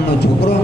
નામનો છોકરો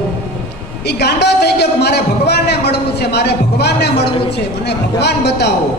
એ ગાંડો થઈ ગયો, મારે ભગવાનને મળવું છે, મારે ભગવાનને મળવું છે, મને ભગવાન બતાવો.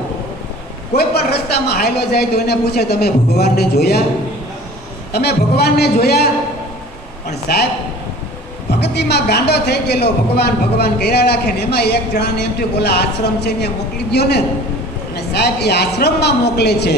કોઈ પણ રસ્તામાં હાયલો જાય તો એને પૂછે, તમે ભગવાનને જોયા? તમે ભગવાનને જોયા? પણ સાહેબ ભક્તિમાં ગાંડો થઈ ગયેલો, ભગવાન ભગવાન કર્યા રાખે ને એમાં એક જણાને એમ થયું બોલા આશ્રમ છે ત્યાં મોકલી ગયો ને, અને સાહેબ એ આશ્રમમાં મોકલે છે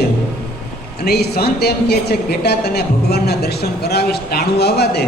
અને એ સંત એમ કહે છે કે બેટા તને ભગવાનના દર્શન કરાવીશ, ટાણું આવવા દે.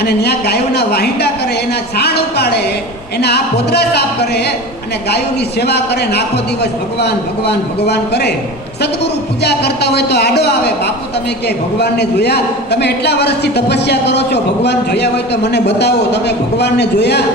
અને ત્યાં ગાયોના વાહિંદા કરે, એના છાણ ઉપાડે, એના આ પોદરા સાફ કરે અને ગાયોની સેવા કરે ને આખો દિવસ ભગવાન ભગવાન ભગવાન કરે. સદગુરુ પૂજા કરતા હોય તો આડો આવે, બાપુ તમે ક્યાંય ભગવાનને જોયા? તમે એટલા વર્ષથી તપસ્યા કરો છો, ભગવાન જોયા હોય તો મને બતાવો, તમે ભગવાનને જોયા?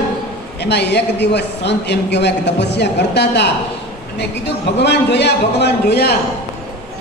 એમાં એક દિવસ સંત એમ કહેવાય કે તપસ્યા કરતા હતા અને કીધું ભગવાન જોયા, ભગવાન જોયા.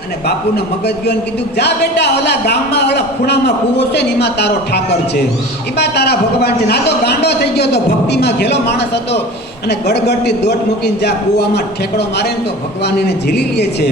અને બાપુને મગજ ગયો ને કીધું જા બેટા ઓલા ગામમાં ઓલા ખૂણામાં કૂવો છે ને એમાં તારો ઠાકર છે, એમાં તારા ભગવાન છે. ના તો ગાંડો થઈ ગયો તો ભક્તિમાં ઘેલો માણસ હતો અને ગડગડથી દોટ મૂકીને જા કૂવામાં ઠેકડો મારે ને તો ભગવાન એને ઝીલી લે છે.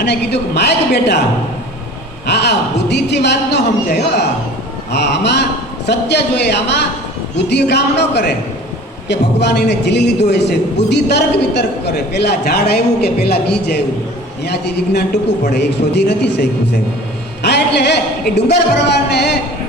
અને કીધું માયક બેટા, હા બુદ્ધિથી વાત ન સમજાય હો, હા આમાં સત્ય જોઈએ, આમાં બુદ્ધિ કામ ન કરે કે ભગવાન એને ઝીલી લીધો હોય છે. બુદ્ધિ તર્ક વિતર્ક કરે, પેલા ઝાડ આવ્યું કે પેલા બીજ આવ્યું, ત્યાંથી વિજ્ઞાન ટૂંકું પડે, એ શોધી નથી શક્યું છે. હા એટલે એ ડુંગર ભરવાડને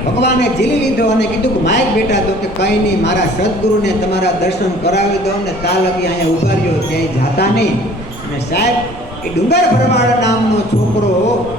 ભગવાને ઝીલી લીધો અને કીધું કે માયક બેટા તો કે કંઈ નહીં, મારા સદગુરુને તમારા દર્શન કરાવી દો ને તા લગી અહીંયા ઉભા રહ્યો, ક્યાંય જાતા નહીં. અને સાહેબ એ ડુંગર ભરવાડ નામનો છોકરો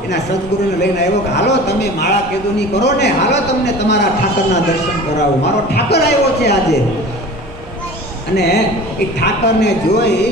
એના સદગુરુને લઈને આવ્યો કે હાલો તમે માળા કેદુની કરો ને, હાલો તમને તમારા ઠાકરના દર્શન કરાવો, મારો ઠાકર આવ્યો છે આજે. અને એ ઠાકરને જોઈ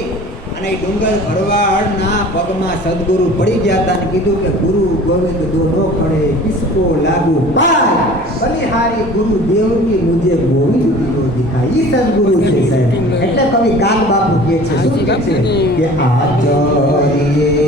અને એ ડુંગર ભરવાડના પગમાં સદગુરુ પડી ગયા હતા અને કીધું કે ગુરુ ગોવિંદ દોનો પડે કિસકો લાગુ પાય, બલિહારી ગુરુ દેવ કી મુજે ગોવિંદ દીનો દિખાય. ઈ સદગુરુ છે સાહેબ. એટલે કવિ કાગ બાપુ કહે છે, શું કહે છે કે આચરીને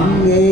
અંગે